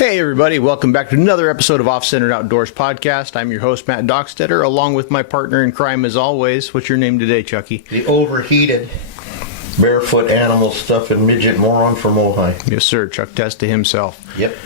Hey everybody, welcome back to another episode of OffCentered Outdoors Podcast. I'm your host, Matt Dockstetter, along with my partner in crime as always. What's your name today, Chucky? The overheated barefoot animal stuffing midget moron from Ojai. Yes, sir. Chuck Testa himself. Yep.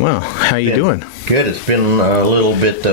Well, how you doing? Good. It's been a little bit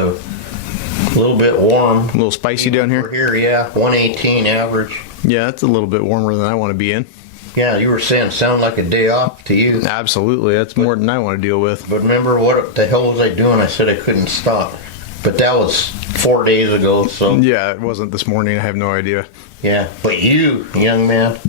warm. A little spicy down here? Over here, yeah. 118 average. Yeah, it's a little bit warmer than I want to be in. Yeah, you were saying sound like a day off to you. Absolutely. That's more than I want to deal with. But remember, what the hell was I doing? I said I couldn't stop. But that was 4 days ago, so. Yeah, it wasn't this morning. I have no idea. Yeah, but you, young man,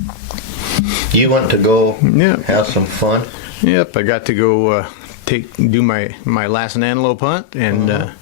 you went to go have some fun. Yep, I got to go do my last antelope hunt, and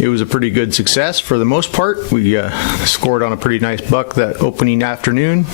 it was a pretty good success for the most part. We scored on a pretty nice buck that opening afternoon.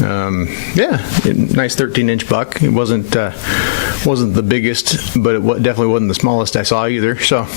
Nice 13-inch buck. It wasn't the biggest, but it definitely wasn't the smallest I saw either. So,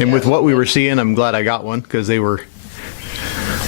and with what we were seeing, I'm glad I got one because they were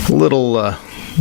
a little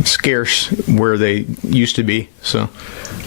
scarce where they used to be. So,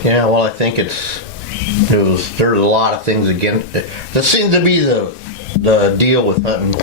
yeah, well, I think there's a lot of things against it. That seems to be the deal with hunting.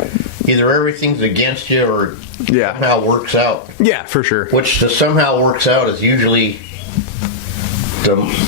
Either everything's against you or somehow works out. Yeah, for sure. Which the somehow works out is usually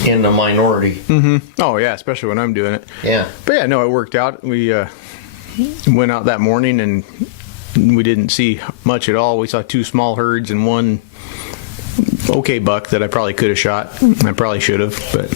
in the minority. Mm-hmm. Oh, yeah, especially when I'm doing it. Yeah. But yeah, no, it worked out. We went out that morning and we didn't see much at all. We saw 2 small herds and 1 okay buck that I probably could have shot. I probably should have, but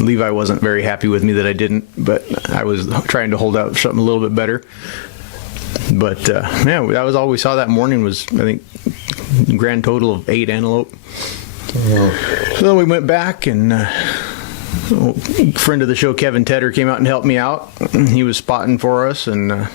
Levi wasn't very happy with me that I didn't, but I was trying to hold out something a little bit better. But that was all we saw that morning was, I think, grand total of 8 antelope. So then we went back, and a friend of the show, Kevin Tedder, came out and helped me out. He was spotting for us, and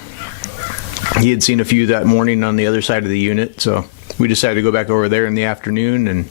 he had seen a few that morning on the other side of the unit, so we decided to go back over there in the afternoon, and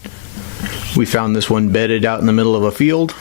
we found this one bedded out in the middle of a field.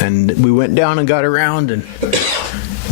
And we went down and got around and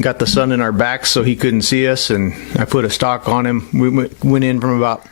got the sun in our backs so he couldn't see us, and I put a stalk on him. We went in from about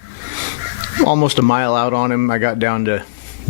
almost a mile out on him. I got down to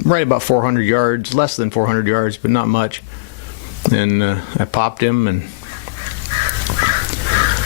right about 400 yards, less than 400 yards, but not much. And I popped him, and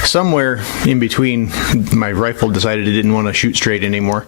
somewhere in between, my rifle decided it didn't want to shoot straight anymore.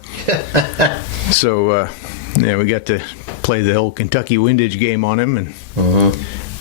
So, we got to play the old Kentucky windage game on him and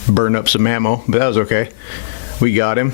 burn up some ammo, but that was okay. We got him.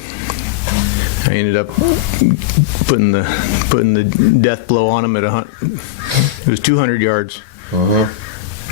I ended up putting the death blow on him at it was 200 yards.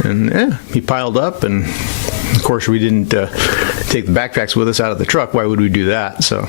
And he piled up, and of course we didn't take the backpacks with us out of the truck. Why would we do that? So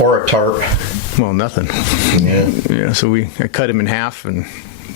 or a tarp. Well, nothing. So I cut him in half, and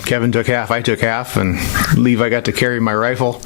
Kevin took half, I took half, and Levi got to carry my rifle.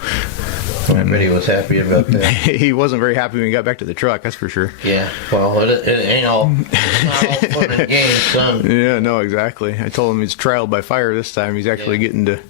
I bet he was happy about that. He wasn't very happy when he got back to the truck, that's for sure. Yeah, well, it ain't all, it's not all fun and games, son. Yeah, no, exactly. I told him he's trial by fire this time. He's actually getting to,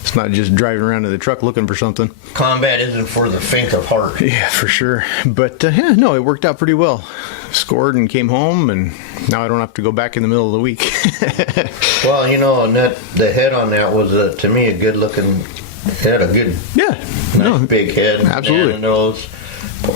it's not just driving around in the truck looking for something. Combat isn't for the faint of heart. Yeah, for sure. But, it worked out pretty well. Scored and came home, and now I don't have to go back in the middle of the week. Well, and the head on that was, to me, a good-looking. It had a good, nice big head, absolutely, and nose,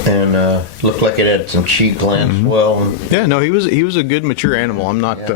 and looked like it had some cheek glands as well. Yeah, no, he was a good mature animal. I'm not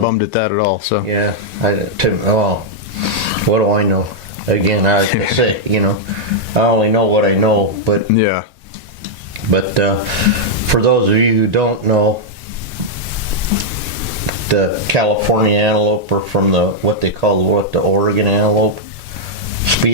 bummed at that at all. So yeah, what do I know? Again, I was gonna say, I only know what I know, but yeah. But for those of you who don't know, the California antelope are from what they call the Oregon antelope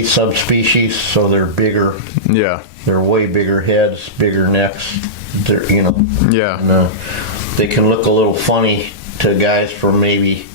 subspecies, so they're bigger. Yeah. They're way bigger heads, bigger necks. Yeah. And, they can look a little funny to guys from maybe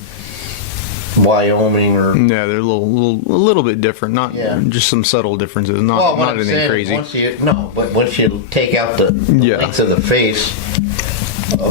Wyoming or. Yeah, they're a little bit different. Not just some subtle differences. Not anything crazy. But once you take out the length of the face,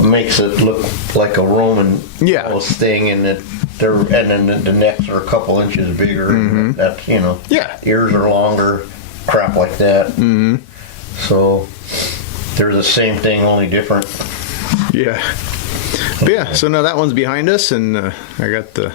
makes it look like a Roman thing, and then the necks are a couple inches bigger. And that's ears are longer, crap like that. So they're the same thing, only different. Yeah. But so now that one's behind us, and I got the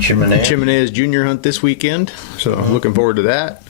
Chimenea's junior hunt this weekend, so I'm looking forward to that.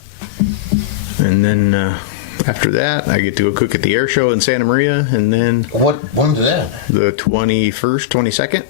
And then After that, I get to go cook at the air show in Santa Maria, and then When's that? the 21st, 22nd.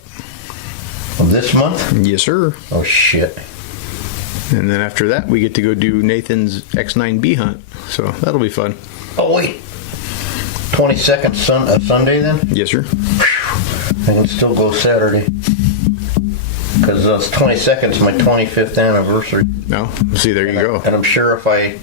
Of this month? Yes, sir. Oh, shit. And then after that, we get to go do Nathan's X9B hunt. So that'll be fun. Oh, wait. 22nd Sunday then? Yes, sir. I can still go Saturday. Because 22nd is my 25th anniversary. No, see, there you go. And I'm sure if I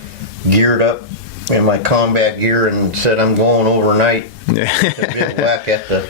geared up in my combat gear and said I'm going overnight Yeah. to bivouac at the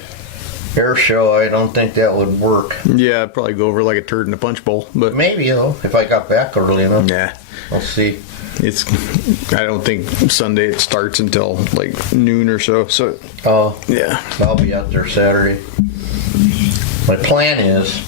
air show, I don't think that would work. Yeah, I'd probably go over like a turd in a punch bowl. But Maybe, though, if I got back early enough. yeah, I'll see. I don't think Sunday it starts until like noon or so. So Oh, yeah. I'll be out there Saturday. My plan is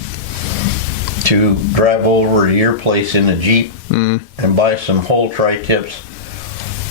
to drive over to your place in the Jeep and buy some whole tri-tips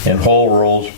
and whole rolls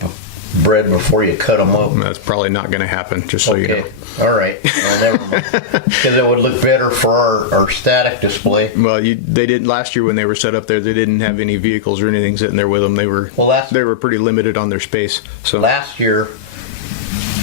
bread before you cut them up. That's probably not going to happen, just so you know. All right. Well, never mind. Because it would look better for our static display. Well, they didn't last year when they were set up there. They didn't have any vehicles or anything sitting there with them. They were pretty limited on their space. So last year,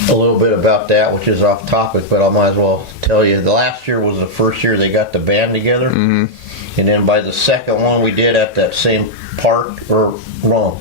a little bit about that, which is off topic, but I might as well tell you. The last year was the first year they got the band together, and then by the second one we did at that same park, or wrong,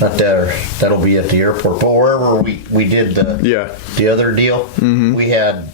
not there. That'll be at the airport, but wherever we did the other deal, we had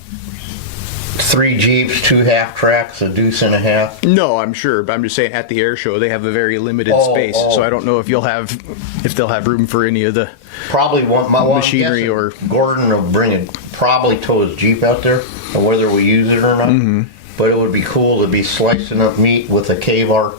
3 Jeeps, 2 half tracks, a deuce and a half. No, I'm sure, but I'm just saying at the air show they have a very limited space, so I don't know if they'll have room for any of the probably machinery or Gordon will probably tow his Jeep out there, or whether we use it or not. But it would be cool to be slicing up meat with a K-bar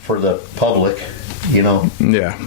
for the public, you know. Yeah.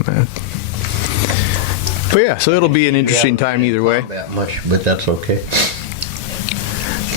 But yeah, so it'll be an interesting time either way. Not that much, but that's okay.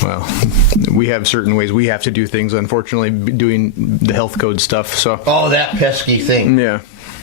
Well, we have certain ways we have to do things, unfortunately, doing the health code stuff. So. Oh, that pesky thing. Yeah.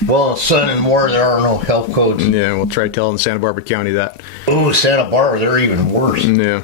Well, Sun and War, there are no health codes. Yeah, we'll try telling Santa Barbara County that. Oh, Santa Barbara, they're even worse. Yeah.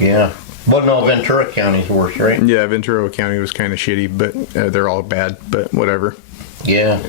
Yeah. Well, no, Ventura County's worse, right? Yeah, Ventura County was kind of shitty, but they're all bad, but whatever. Yeah.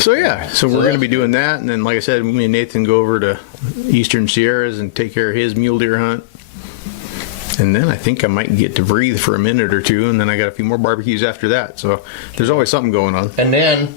So we're going to be doing that, and then, like I said, me and Nathan go over to Eastern Sierras and take care of his mule deer hunt. And then I think I might get to breathe for a minute or two, and then I got a few more barbecues after that. So there's always something going on. And then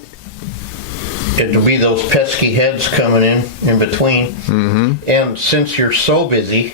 it'll be those pesky heads coming in between. And since you're so busy,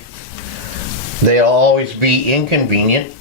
they'll always be inconvenient.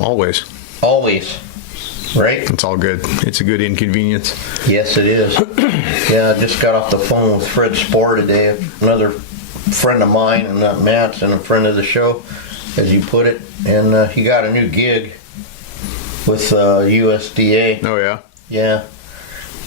Always. Right? It's all good. It's a good inconvenience. Yes, it is. Yeah, I just got off the phone with Fred Spohr today, another friend of mine, and not Matt's, and a friend of the show, as you put it. And he got a new gig with USDA. Oh, yeah? Yeah.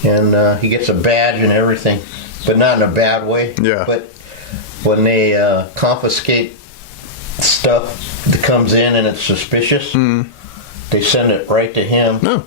And he gets a badge and everything, but not in a bad way. Yeah. But when they confiscate stuff that comes in and it's suspicious, they send it right to him. No.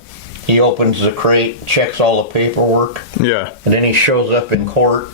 He opens the crate, checks all the paperwork. Yeah. And then he shows up in court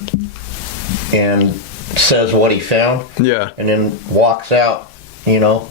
and says what he found. Yeah. And then walks out, you know,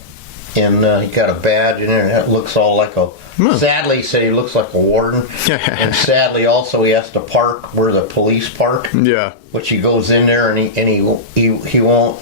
and he got a badge in there, and it looks all like a... Sadly, he said he looks like a warden. And sadly, also, he has to park where the police park. Yeah. Which he goes in there, and he won't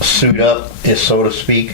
suit up, so to speak.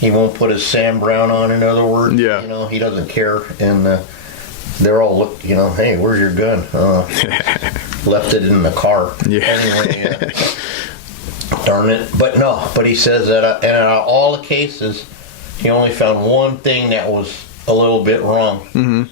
He won't put his Sam Brown on, in other words. Yeah. You know, he doesn't care. And they're all, you know, hey, where's your gun? Left it in the car. Yeah. Anyway, darn it. But he says that in all the cases, he only found one thing that was a little bit wrong.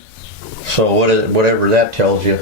So whatever that tells you,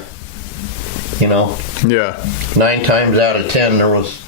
you know. Yeah. 9 times out of 10, there was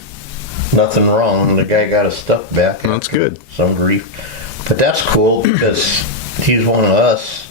nothing wrong, and the guy got his stuff back. That's good. Some grief. But that's cool, because he's one of us,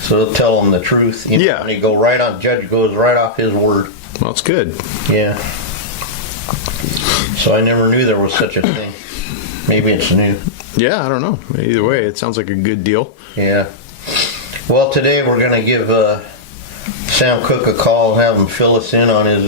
so they'll tell him the truth. You know, Yeah. And he judge goes right off his word. Well, that's good. Yeah. So I never knew there was such a thing. Maybe it's new. Yeah, I don't know. Either way, it sounds like a good deal. Yeah. Well, today we're going to give Sam Cook a call and have him fill us in on his,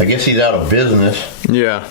I guess he's out of business. Yeah.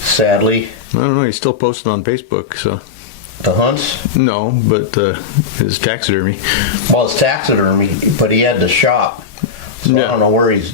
Sadly. I don't know. He's still posting on Facebook, so. The hunts? No, but his taxidermy. Well, it's taxidermy, but he had the shop. So yeah. I don't know where he's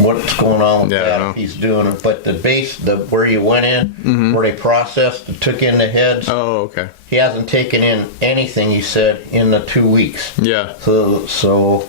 what's going on with Yeah, I that, don't know. if he's doing it. But the base, where you went in, where they processed and took in the heads, Oh, okay. he hasn't taken in anything, he said, in the 2 weeks. Yeah. So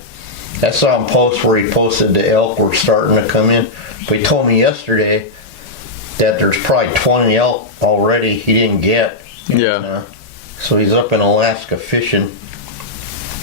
I saw him post where he posted the elk were starting to come in. But he told me yesterday that there's probably 20 elk already he didn't get. Yeah. So he's up in Alaska fishing.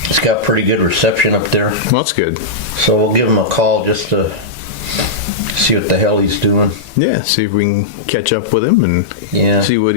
He's got pretty good reception up there. Well, that's good. So we'll give him a call just to see what the hell he's doing. Yeah, see if we can catch up with him and Yeah. see what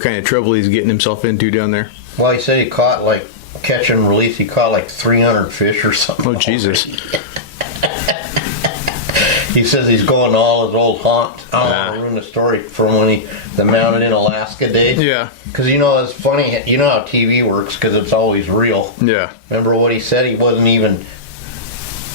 kind of trouble he's getting himself into down there. Well, he said he caught, like, catch and release, he caught like 300 fish or something. Oh, Jesus. He says he's going to all his old haunts. I don't want Ah. to ruin the story from when the Mountain in Alaska days. Yeah. Because, it's funny, you know how TV works, because it's always real. Yeah. Remember what he said? He wasn't even,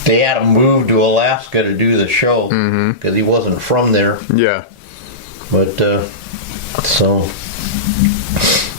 they had him move to Alaska to do the show, because he wasn't from there. Yeah. But, so,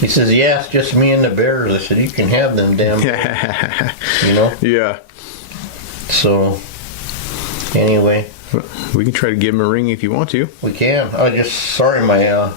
he says, yeah, it's just me and the bears. I said, you can have them damn bears, Yeah. So, anyway. We can try to give him a ring if you want to. We can. Sorry, my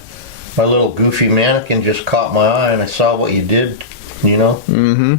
little goofy mannequin just caught my eye, and I saw what you did, Mm-hmm.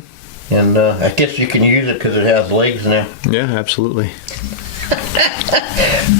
And I guess you can use it because it has legs now. Yeah, absolutely.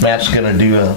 Matt's gonna do a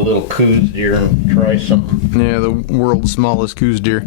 little coos deer and try something. Yeah, the world's smallest coos deer.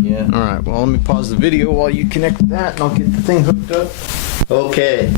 Yeah. All right, well, let me pause the video while you connect that, and I'll get the thing hooked up. Okay.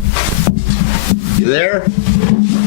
You there?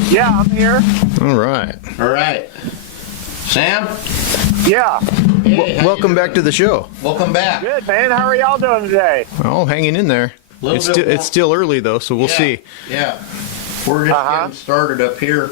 Yeah, I'm here. All right. All right. Sam? Yeah. Hey, how Welcome you back to doing? the show. Welcome back. Good, man. How are y'all doing today? Oh, hanging in there. Little It's bit still, more- it's still early, though, so we'll Yeah, see. Yeah. We're just getting started up here.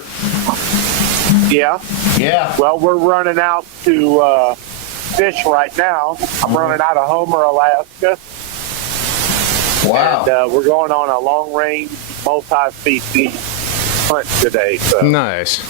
Yeah. Yeah. Well, we're running out to fish right now. I'm running out of Homer, Alaska. Wow. And we're going on a long-range, multi-species hunt today. So, Nice.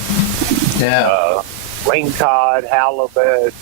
Yeah. ring cod, halibut,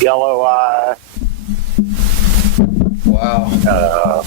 yellow eye, Wow.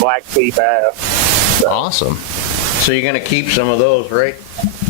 black sea bass. Awesome. So you're gonna keep some of those, right?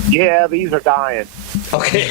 Yeah, these are dying. Okay.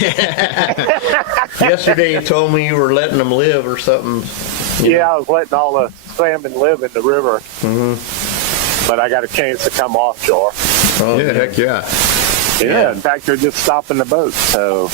Yesterday you told me you were letting them live or something. Yeah, I was letting all the salmon live in the river. Mm-hmm. But I got a chance to come offshore. Oh, Yeah, heck yeah. Yeah, in fact, they're just stopping the boat. So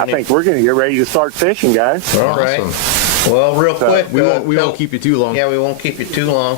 I think we're going to get ready to start fishing, guys. All right. Awesome. Well, real quick. We won't keep you too long. Yeah, we won't keep you too long.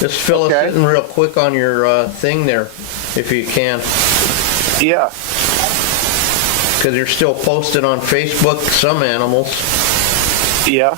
Just fill Okay. us in real quick on your thing there, if you can. Yeah. Because you're still posted on Facebook, some animals. Yeah.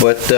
But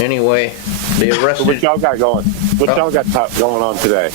anyway, they So what arrested. y'all got going? What y'all got going on today?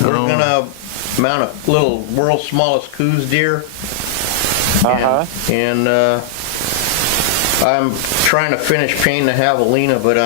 We're going to mount a little world's smallest coos deer. Uh-huh. And I'm trying to finish painting the javelina, but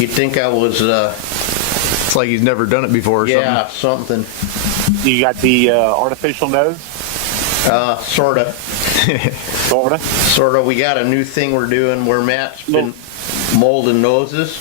you'd think I was, It's like he's never done it before or yeah, something. You got the artificial nose? Sorta. Sort of? We got a new thing we're doing where Matt's been molding noses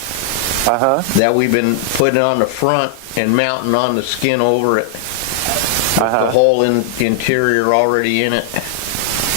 Uh-huh. that we've been putting on the front and mounting on the skin over it. The Uh-huh. whole interior already in it.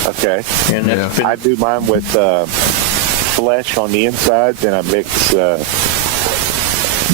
Okay. And it's I been, do mine with flesh on the inside, then I mix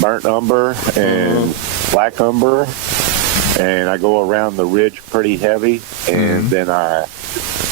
burnt umber and black umber, and I go around the ridge pretty heavy, and then I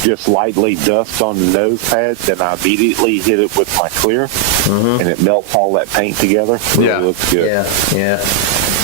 just lightly dust on the nose pads, and I immediately hit it with my clear, and it melts all that paint together. Really Yeah. looks good. yeah.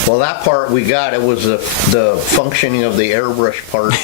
Well, that part we got. It was the functioning of the airbrush part.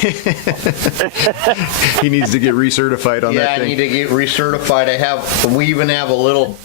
He needs to get recertified on Yeah, that I thing. need to get recertified. We even have a little.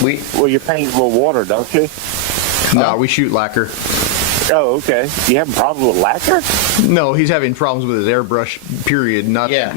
Well, you paint with water, don't you? No, we shoot lacquer. Oh, okay. You having problems with lacquer? No, he's having problems with his airbrush, period. Not, Yeah.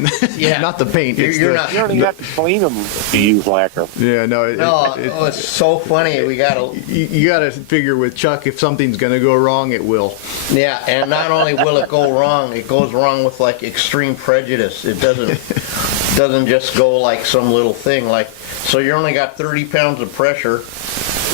not the paint. It's You're the, not- You don't even have to clean them to use lacquer. Yeah, no. Oh, it's so funny. We got to. You got to figure with Chuck, if something's going to go wrong, it will. Yeah, and not only will it go wrong, it goes wrong with like extreme prejudice. It doesn't just go like some little thing. Like, so you only got 30 pounds of pressure,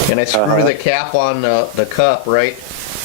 and I screwed the cap on the cup, right?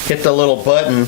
Hit the little button,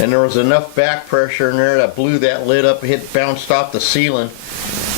and there was enough back pressure in there that blew that lid up, bounced off the ceiling,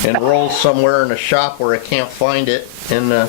and rolled somewhere in the shop where I can't find it. And I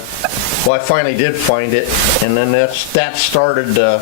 finally did find it, and then that started the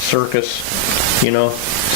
circus,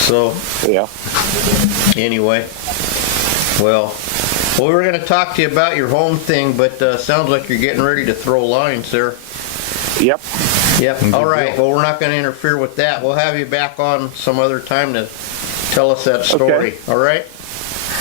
So Yeah. Anyway, well, we were going to talk to you about your home thing, but sounds like you're getting ready to throw lines there. Yep. Yep. All right. Well, we're not going to interfere with that. We'll have you back on some other time to tell us that story. Okay. All right.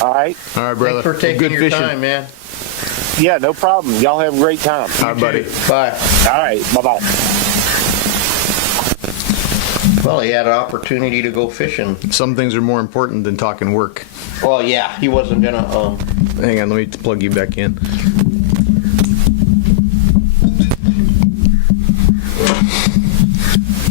All right. All right, brother. Thanks for taking Good your fishing. time, man. Yeah, no problem. Y'all have a great time. All right, buddy. Bye. All right. Bye-bye. Well, he had an opportunity to go fishing. Some things are more important than talking work. Well, yeah, he wasn't gonna. Hang on, let me plug you back in.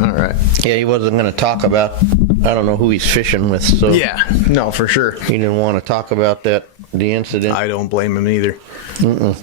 All right. Yeah, he wasn't gonna talk about. I don't know who he's fishing with. So Yeah, no, for sure. he didn't want to talk about the incident. I don't blame him either.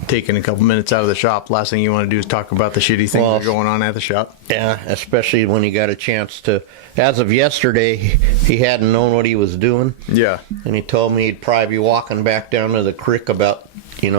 Taking a couple minutes out of the shop, last thing you want to do is talk about the shitty things that are going on at the shop. Yeah, especially when he got a chance to. As of yesterday, he hadn't known what he was doing. Yeah. And he told me he'd probably be walking back down to the creek about, 3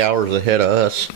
hours ahead of us.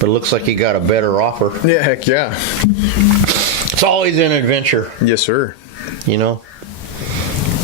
But it looks like he got a better offer. Yeah, heck yeah. It's always an adventure, Yes, sir.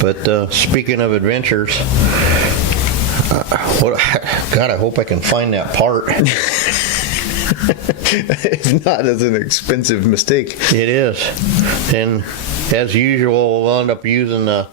But speaking of adventures, God, I hope I can find that part. If not, it's an expensive mistake. It is. And as usual, we'll end up using the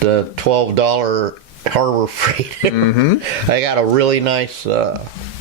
$12 Harbor Freight. Mm-hmm. I got a really nice,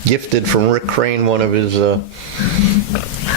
gifted from Rick Crane, one of his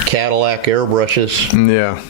Cadillac airbrushes. Yeah.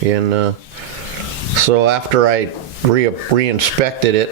And so after I re-inspected it,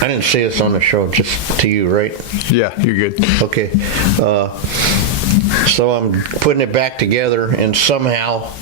I didn't say this on the show, just to you, right? Yeah, you're good. Okay. So I'm putting it back together, and somehow,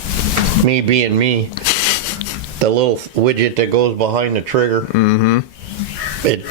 me being me, the little widget that goes behind the trigger, it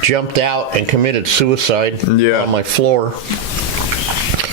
jumped out and committed suicide on my floor.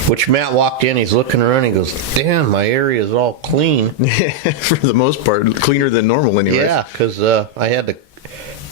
Which Matt walked in, he's looking around, he goes, damn, my area is all clean. For the most part, cleaner than normal anyways. Yeah, because I had to,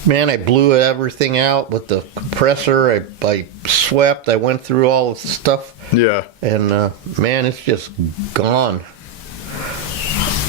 I blew everything out with the compressor. I swept, I went through all of the stuff. Yeah. And, it's just gone.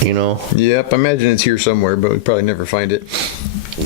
Yep, I imagine it's here somewhere, but we probably never find it.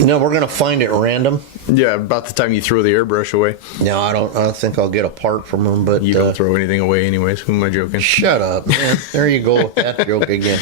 No, we're going to find it random. Yeah, about the time you throw the airbrush away. No, I don't think I'll get a part from them, but you don't throw anything away anyways. Who am I joking? Shut up, man. There you go with that joke again.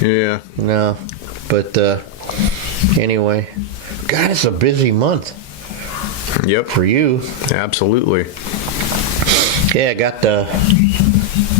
Yeah. No, but anyway, God, it's a busy month. Yep. For you. Absolutely. Yeah, I got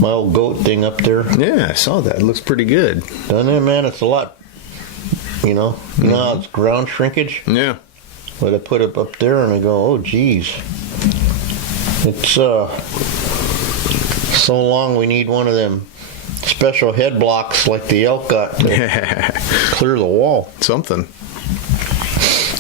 my old goat thing up there. Yeah, I saw that. It looks pretty good. Doesn't it, man? It's a lot. You know how it's ground shrinkage? Yeah. But I put it up there and I go, oh, geez. It's so long we need one of them special head blocks like the elk got to clear the wall. Something.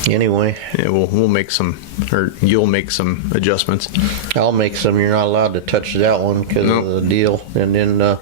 Anyway. Yeah, we'll make some, or you'll make some adjustments. I'll make some. You're not allowed to touch that one because of the deal. And then I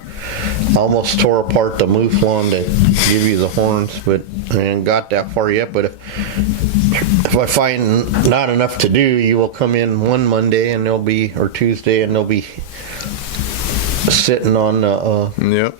almost tore apart the mouflon to give you the horns, but I ain't got that far yet. But if I find not enough to do, you will come in one Monday and they'll be, or Tuesday, and they'll be sitting on the. Yep.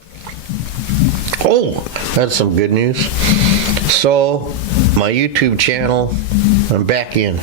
Oh, that's some good news. So, my YouTube channel, I'm back in.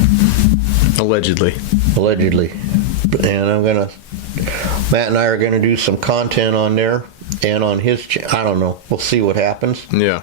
Allegedly. And Matt and I are going to do some content on there and on his channel. I don't know. We'll see what happens. Yeah.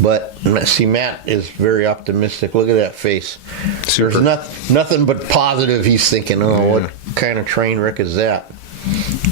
But, see, Matt is very optimistic. Look at that face. Super. There's nothing but positive. He's thinking, what kind of train wreck is that?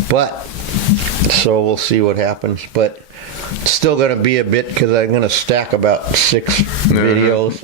But, so we'll see what happens. But, it's still going to be a bit because I'm going to stack about 6 videos,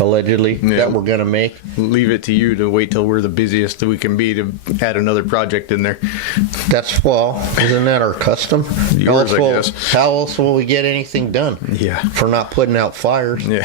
allegedly, that we're going to make. Leave it to you to wait till we're the busiest that we can be to add another project in there. Isn't that our custom? Yours, I guess. How else will we get anything done? Yeah. For not putting out fires. Yeah.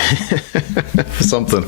Something.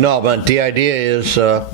No, but the idea is to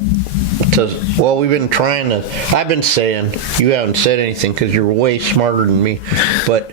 Well, we've been trying to. I've been saying, you haven't said anything because you're way smarter than me, but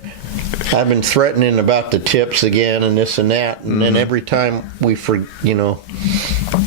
I've been threatening about the tips again and this and that, and then every time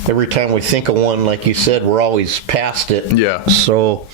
every time we think of one, like you said, we're always past it. Yeah. So,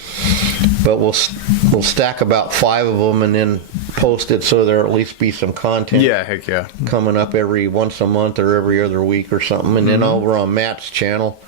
but we'll stack about 5 of them and then post it so there'll at least be some content. Yeah, heck yeah. Coming up every once a month or every other week or something, and then over on Matt's channel.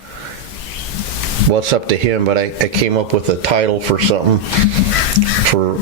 Well, it's up to him, but I came up with a title for something for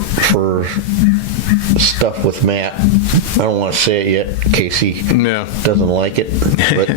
stuff with Matt. I don't want to say it yet in case he doesn't like it. But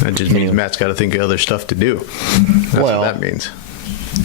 that just means Matt's got to think of other stuff to do. That's what that means.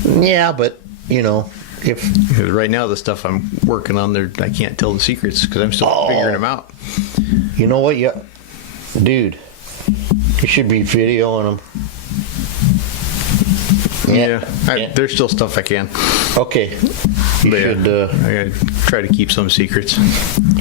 Yeah, but because right now the stuff I'm working on there, I can't tell the secrets because I'm still figuring them out. You know what, dude? You should be videoing them. Yeah. There's still stuff I can. Okay. You should. I gotta try to keep some secrets.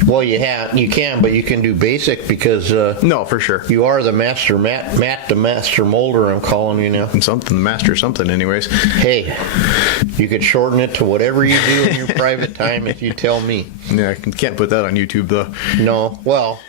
Well, you can, but you can do basic because. No, for sure. You are the master, Matt, the master molder. I'm calling you now. And the master something, anyways. Hey, you could shorten it to whatever you do in your private time if you tell me. Yeah, I can't put that on YouTube though. No, well.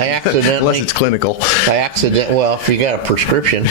I accidentally. Unless it's clinical. Well, if you got a prescription.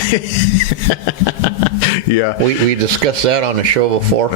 Yeah. We discussed that on the show before.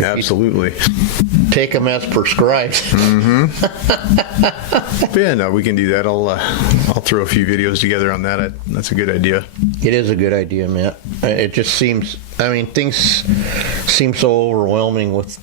Absolutely. Take them as prescribed. Yeah, no, we can do that. I'll throw a few videos together on that. That's a good idea. It is a good idea, Matt. It just seems, things seem so overwhelming with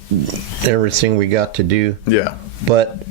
everything we got to do. Yeah. But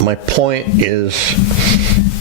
my point is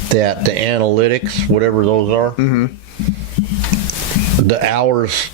that the analytics, whatever those are, the hours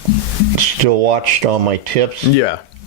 still watched on my tips,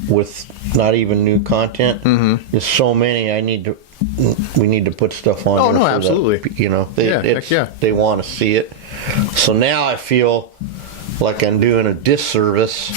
with not even new content, is so many. We need to put stuff on. Oh no, absolutely. That, they want to see it. So now I feel like I'm doing a disservice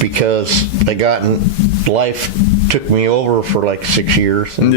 because life took me over for like 6 years. And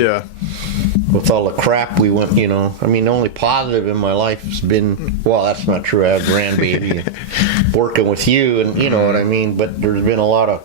with all the crap we went, the only positive in my life has been, well, that's not true. I had grandbaby and working with you, and you know what I mean. But there's been a lot of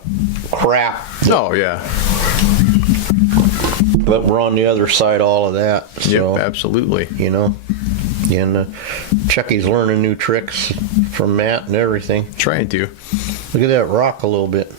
crap. But we're on the other side of all of that. So, absolutely. And Chucky's learning new tricks from Matt and everything. Trying to. Look at that rock a little bit.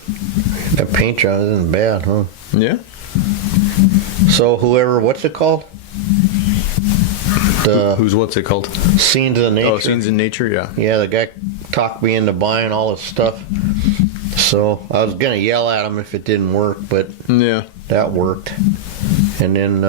That paint job isn't bad, huh? Yeah. So what's it called? What's it called? Scenes of Nature. Oh, Scenes in Nature, yeah. Yeah, the guy talked me into buying all this stuff. So I was going to yell at him if it didn't work, but that worked. And then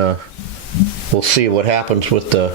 we'll see what happens with the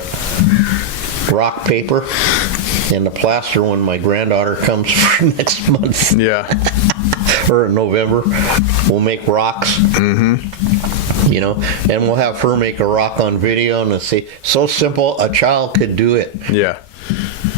rock paper and the plaster when my granddaughter comes for next month. Yeah. Or in November. We'll make rocks. And we'll have her make a rock on video and say, so simple, a child could do it. Yeah.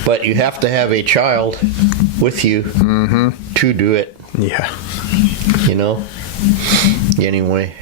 But you have to have a child with you to do it. Yeah. Anyway,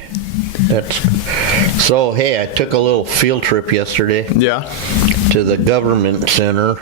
so hey, I took a little field trip yesterday. Yeah. To the government center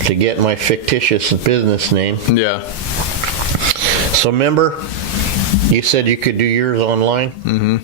to get my fictitious business name. Yeah. So remember, you said you could do yours online?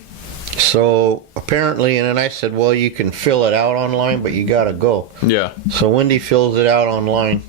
So apparently, and then I said, well, you can fill it out online, but you got to go. Yeah. So Wendy fills it out online,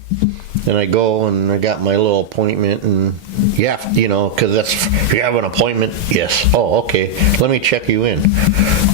and I go, and I got my little appointment, and because you have an appointment? Yes. Oh, okay. Let me check you in.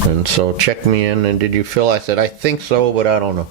And so check me in, and did you fill? I said, I think so, but I don't know.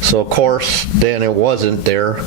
So, of course, then it wasn't there.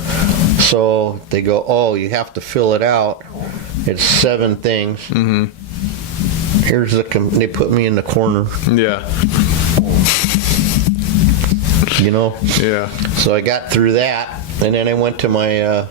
So they go, oh, you have to fill it out. It's 7 things. Here's they put me in the corner. Yeah. Yeah. So I got through that, and then I went to my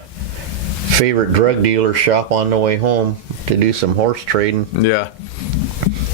favorite drug dealer shop on the way home to do some horse trading. Yeah.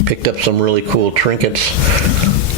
Picked up some really cool trinkets.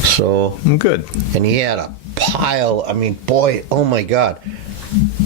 So good. And he had a pile. Boy, oh my God.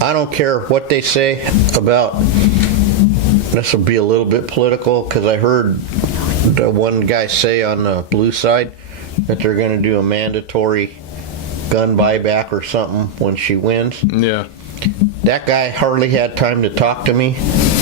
I don't care what they say about, this will be a little bit political, because I heard the one guy say on the blue side that they're going to do a mandatory gun buyback or something when she wins. Yeah. That guy hardly had time to talk to me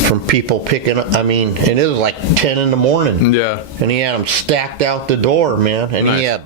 from people picking up. I mean, and it was like 10 in the morning. Yeah. And he had them stacked out the door, man. And Nice. he had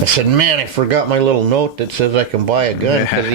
I said, man, I forgot my little note that says I can buy a gun, because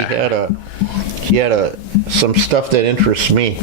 he had some stuff that interests me.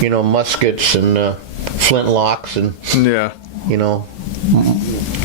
You know, muskets and flintlocks and, Yeah. you know,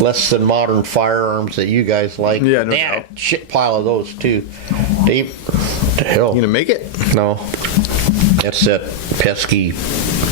less than modern firearms that you guys like. Yeah, no They had doubt. a shit pile of those too. Dave, what the hell? You gonna make it? No, that's that pesky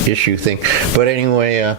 issue thing. But anyway,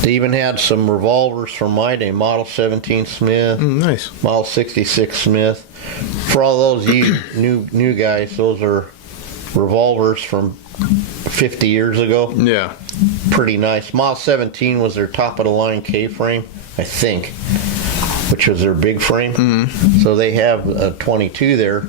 they even had some revolvers from my day, Model 17 Smith, Nice. Model 66 Smith. For all those you new guys, those are revolvers from 50 years ago. Yeah. Pretty nice. Model 17 was their top of the line K-frame, I think, which was their big frame. So they have a 22 there.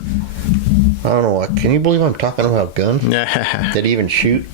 I don't know what. Can you believe I'm talking about guns that even shoot?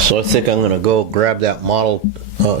So I think I'm going to go grab that Model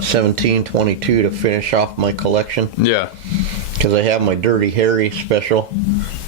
17 22 to finish off my collection, Yeah. because I have my Dirty Harry special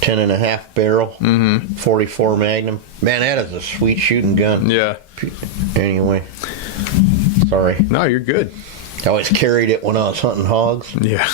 10.5 barrel 44 Magnum. Man, that is a sweet shooting gun. Yeah. Anyway, sorry. No, you're good. I always carried it when I was hunting hogs, Yeah.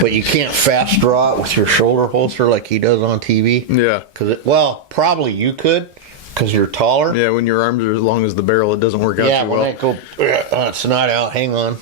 but you can't fast draw it with your shoulder holster like he does on TV. Yeah. Well, probably you could, because you're taller. Yeah, when your arms are as long as the barrel, it doesn't work out Yeah, too when well. I go, it's not out. Hang on.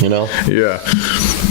You know. Yeah.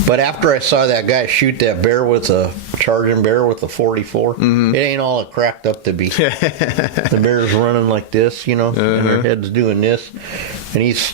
But after I saw that guy shoot that bear with a charging bear with a 44, it ain't all it cracked up to be. The bear's running like this, you know, and their head's doing this, and he's,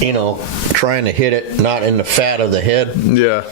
you know, trying to hit it not in the fat of the head. Yeah.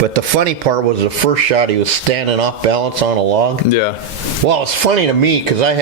But the funny part was the first shot, he was standing off balance on a log. Yeah. Well, it's funny to me because I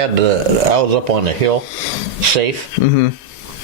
was up on the hill, safe.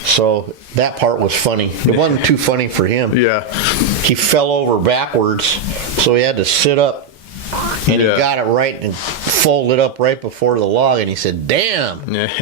So that part was funny. It wasn't too funny for him. Yeah. He fell over backwards, so he had to sit up, and he got it right and folded up right before the log, and he said, "Damn!" Yeah.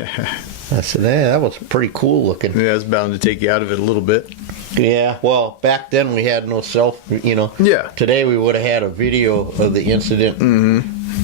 I said, "Yeah, that was pretty cool looking." Yeah, it's bound to take you out of it a little bit. Yeah, well, back then we had no you know. Yeah. Today we would have had a video of the incident,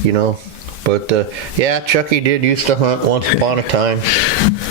you know. But, yeah, Chucky did used to hunt once upon a time,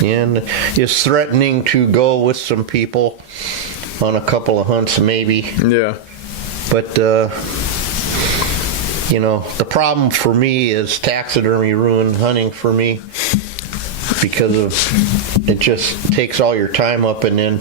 and is threatening to go with some people on a couple of hunts maybe. Yeah. But, you know, the problem for me is taxidermy ruined hunting for me, because of it just takes all your time up, and then,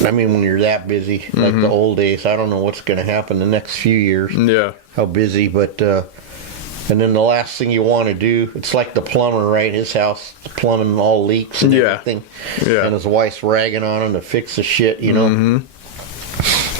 when you're that busy, like the old days, I don't know what's going to happen the next few years. Yeah. How busy, but and then the last thing you want to do, it's like the plumber, right? His house, plumbing all leaks and everything. Yeah. And his wife's ragging on him to fix the shit, you know.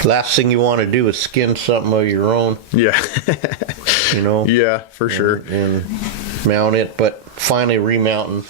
Last thing you want to do is skin something of your own, Yeah. you know. Yeah, for sure. And mount it, but finally remounting.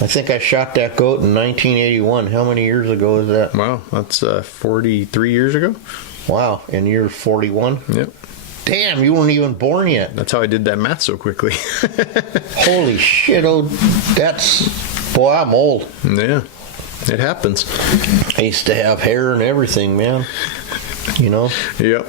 I think I shot that goat in 1981. How many years ago is that? Wow, that's 43 years ago. Wow, and you're 41? Yep. Damn, you weren't even born yet. That's how I did that math so quickly. Holy shit, boy, I'm old. Yeah, it happens. I used to have hair and everything, man. You know? Yep.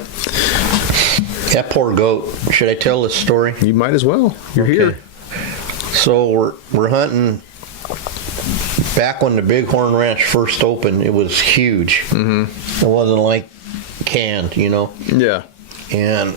That poor goat. Should I tell this story? You might as well. You're here. So we're hunting. Back when the Bighorn Ranch first opened, it was huge. It wasn't like canned, you know. Yeah. And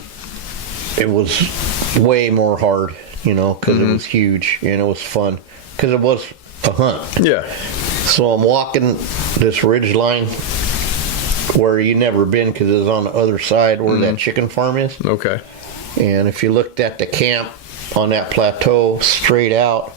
it was way more hard, you know, because it was huge and it was fun, because it was a hunt. Yeah. So I'm walking this ridge line where you never been, because it's on the other side where that chicken farm is. Okay. And if you looked at the camp on that plateau straight out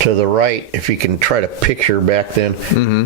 to the right, if you can try to picture back then,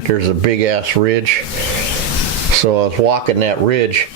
there's a big ass ridge. So I was walking that ridge,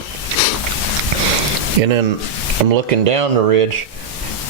and then I'm looking down the ridge,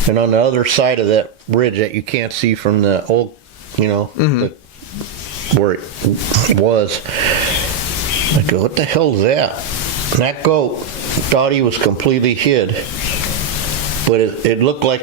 and on the other side of that ridge that you can't see from the old, you know, where it was, I go, what the hell is that? And that goat thought he was completely hid, but it looked like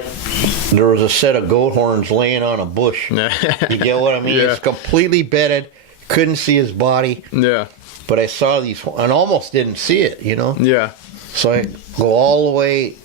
there was a set of goat horns laying on a bush. You get what I mean? Yeah. It's completely bedded. Couldn't see his body. Yeah. but I saw these and almost didn't see it, Yeah. So I go all the way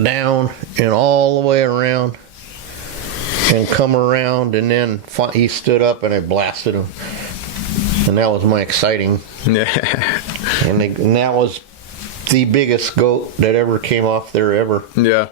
down and all the way around and come around, and then he stood up and I blasted him. And that was my exciting. Yeah. And that was the biggest goat that ever came off there ever. Yeah.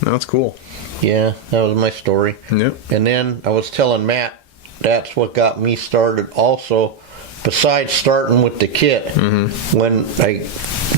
That's cool. Yeah, that was my story. Yep. And then I was telling Matt, that's what got me started also, besides starting with the kit. Mm-hmm. When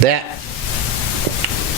that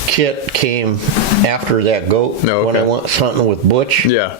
kit came after that goat, Oh, okay. when I went hunting with Butch. Yeah.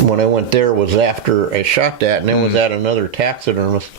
When I went there was after I shot that, and then was at another taxidermist.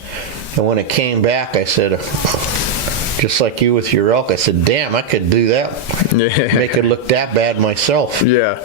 And when it came back, I said, just like you with your elk, I said, damn, I could do that. Yeah. Make it look that bad myself. Yeah.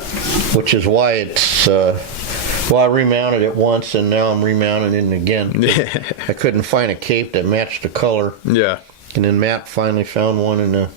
Which is why it's, I remounted it once, and now I'm remounting it again. Yeah. I couldn't find a cape that matched the color. Yeah. And then Matt finally found one in a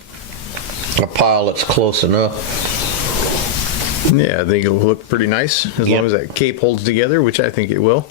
pile that's close enough. Yeah, I think it'll look pretty nice as long as that cape holds together, which I think it will.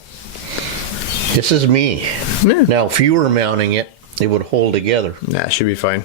This is me. Yeah. Now, if you were mounting it, it would hold together. Nah, should be fine.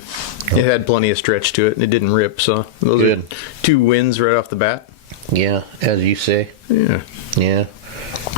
It had plenty of stretch to it, and it didn't rip, so those Good. are 2 wins right off the bat. Yeah, as you say. Yeah. Yeah.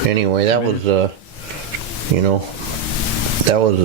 Anyway, that was, that was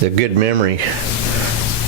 a good memory.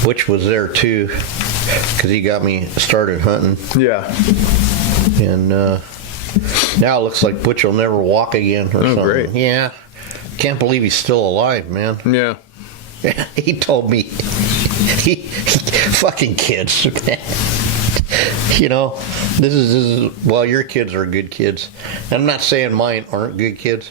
Butch was there too, because he got me started hunting. Yeah. And now it looks like Butch will never walk again or something. Great. Yeah. Can't believe he's still alive, man. Yeah. He told me, he fucking kids, man. This is well, your kids are good kids. I'm not saying mine aren't good kids,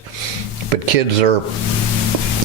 but kids are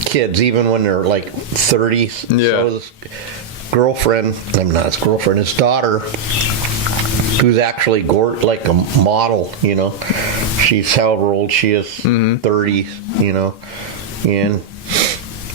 kids even when they're like 30. Yeah. So this girlfriend, his girlfriend, his daughter, who's actually like a model, she's however old she is, 30, and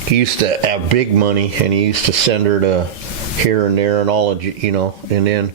he used to have big money, and he used to send her to here and there and all of, and then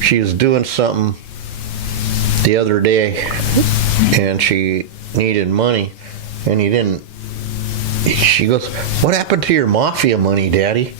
she was doing something the other day, and she needed money, and he didn't. She goes, "What happened to your mafia money, Daddy?"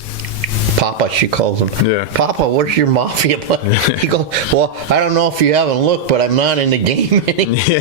Papa, she calls him. Yeah. Papa, where's your mafia money? He goes, "Well, I don't know if you haven't looked, but I'm not in the game anymore."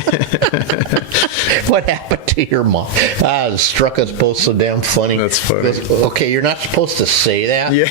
What happened to your mom? It struck us both so damn funny. That's funny. Goes, okay, you're not supposed to say that. Yeah.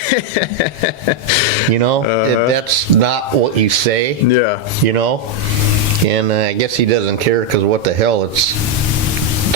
That's not what you say. Yeah. And I guess he doesn't care because what the hell, it's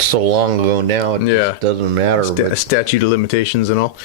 so long ago now, it just doesn't matter. Statute of limitations and all.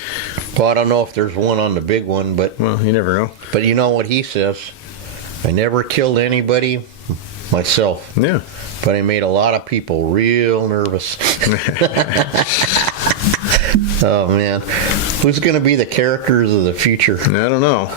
Well, I don't know if there's one on the big one, but Well, you never know. But you know what he says? I never killed anybody myself. Yeah. But I made a lot of people real nervous. Oh, man. Who's going to be the characters of the future? I don't know.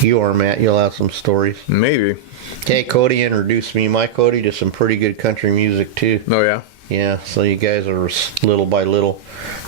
You are, Matt. You'll have some stories. Maybe. Hey, Cody introduced me, my Cody, to some pretty good country music, too. Oh, yeah? Yeah, so you guys are little by little.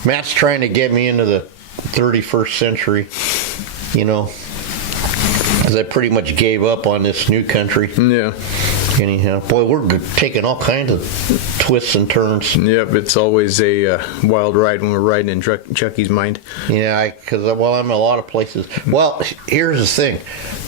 Matt's trying to get me into the 31st century, because I pretty much gave up on this new country. Yeah. Anyhow, boy, we're taking all kinds of twists and turns. Yep, it's always a wild ride when we're riding in Chucky's mind. Yeah, because I'm in a lot of places. Well, here's the thing.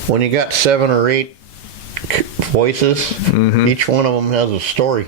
When you got 7 or 8 voices, each one of them has a story.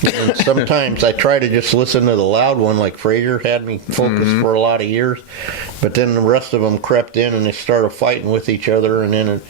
And sometimes I try to just listen to the loud one, like Fraser had me focused for a lot of years, but then the rest of them crept in and they started fighting with each other, and then it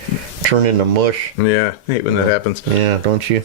turned into mush. Yeah, I hate when that happens. Yeah, don't you?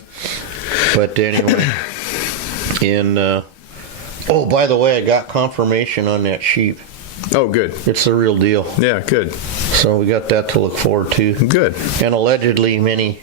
But anyway, and oh, by the way, I got confirmation on that sheep. Oh, good. It's the real deal. Yeah, good. So we got that to look forward to. Good. And allegedly many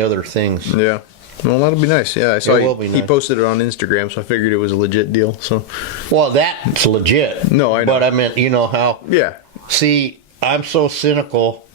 other things. Yeah. Well, that'll be nice. Yeah, I saw he posted it on Instagram, so I figured it was a legit deal. So, well, that's legit. No, I know. But I meant, how. Yeah. See, I'm so cynical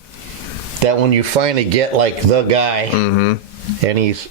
that when you finally get like the guy, and he's,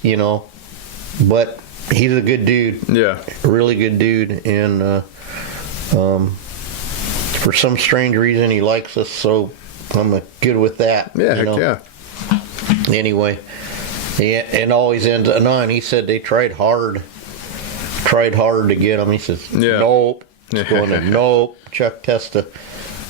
but he's a good dude. Yeah. Really good dude, and for some strange reason he likes us, so I'm good with that. Yeah, heck yeah. Anyway, Yeah, and always ends on. He said they tried hard to get him. He says, nope. It's going to nope. Chuck Testa.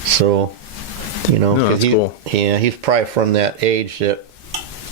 So, that's cool. Yeah, he's probably from that age that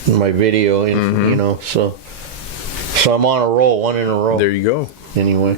in my video, so I'm on a roll, one in a row. There you go. Anyway.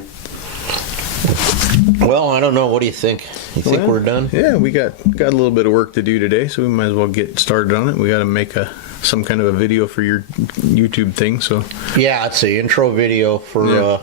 Well, I don't know. What do you think? You think we're done? Yeah, we got a little bit of work to do today, so we might as well get started on it. We got to make some kind of a video for your YouTube thing. So yeah, it's an intro video for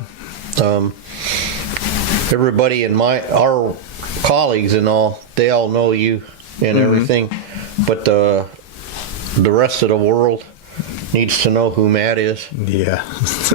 everybody in our colleagues and all. They all know you and everything, but the rest of the world needs to know who Matt is. Yeah.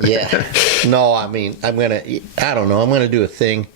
Yeah. No, I mean, I'm going to do a thing.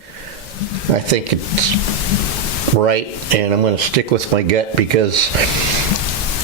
I think it's right, and I'm going to stick with my gut because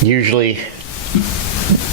usually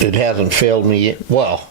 it hasn't failed me yet. Well,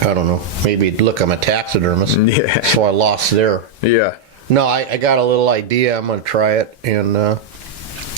I don't know. Maybe, look, I'm a taxidermist. Yeah. So I lost there. Yeah. No, I got a little idea. I'm going to try it, and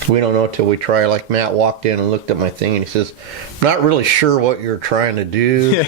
we don't know till we try. Like Matt walked in and looked at my thing, and he says, "Not really sure what you're trying to do."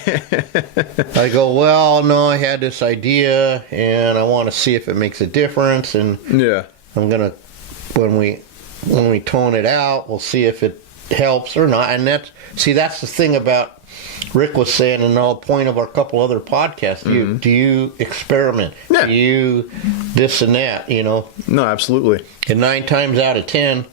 I go, "Well, no, I had this idea, and I want to see if it makes a difference." And I'm gonna, when we tone it out, we'll see if it helps or not. And that's the thing about Rick was saying, and the point of our couple other podcasts. Do you experiment? Yeah. Do you this and that? No, absolutely. And 9 times out of 10.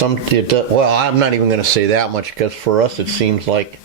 Well, I'm not even going to say that much because for us it seems like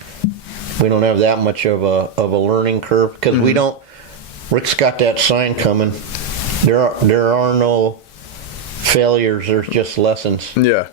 we don't have that much of a learning curve because we don't. Rick's got that sign coming. There are no failures. There's just lessons. Yeah.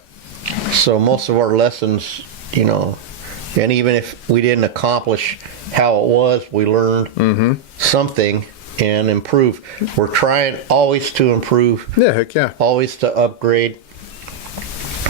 So most of our lessons, and even if we didn't accomplish how it was, we learned something and improve. We're trying always to improve. Yeah, heck yeah. Always to upgrade.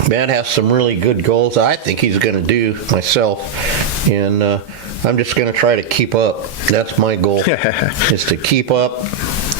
Matt has some really good goals I think he's going to do myself, and I'm just going to try to keep up. That's my goal, is to keep up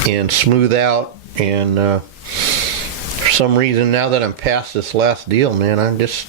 and smooth out. And for some reason, now that I'm past this last deal, man, I'm just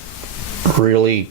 really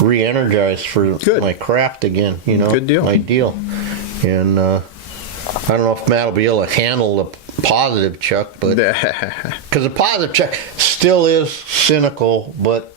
re-energized for my craft again. Good deal. My deal. And I don't know if Matt will be able to handle the positive Chuck, but because the positive Chuck still is cynical, but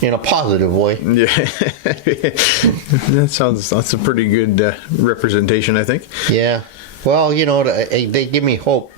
in a positive way. Yeah. That's a pretty good representation, I think. Yeah. Well, they give me hope.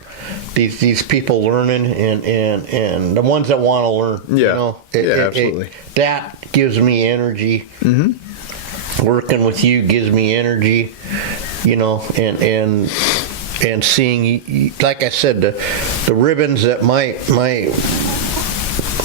These people learning and the ones that want to learn. Yeah. Absolutely. That gives me energy. Working with you gives me energy. And seeing, like I said, the ribbons that my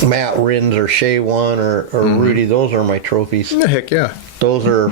Matt Rins or Shay won or Rudy, those are my trophies. Yeah, heck yeah. Those are,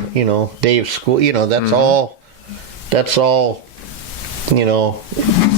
Dave's school, that's all,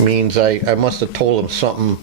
means I must have told him something,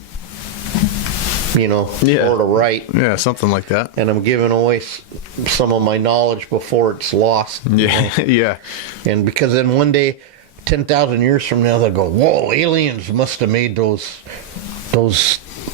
sort of right. Yeah, something like that. And I'm giving away some of my knowledge before it's lost. Yeah, yeah. And because then one day, 10,000 years from now, they'll go, "Whoa, aliens must have made those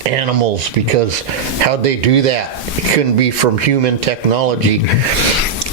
animals because how'd they do that? It couldn't be from human technology."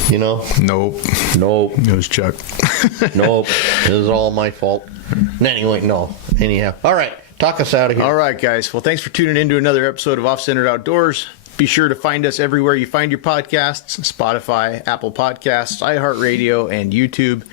Nope. It was Chuck. Nope. This is all my fault. Anyway, no. Anyhow. All right. Talk us out of here. All right, guys. Well, thanks for tuning in to another episode of Off-Centered Outdoors. Be sure to find us everywhere you find your podcasts: Spotify, Apple Podcasts, iHeartRadio, and YouTube.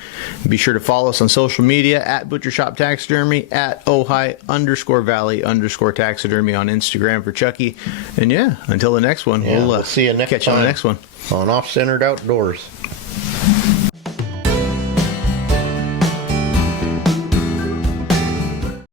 Be sure to follow us on social media at Butcher Shop Taxidermy, at Ojai_Valley_Taxidermy on Instagram for Chucky. And until the next one, we'll see you next catch time you on the next one on Off-Centered Outdoors.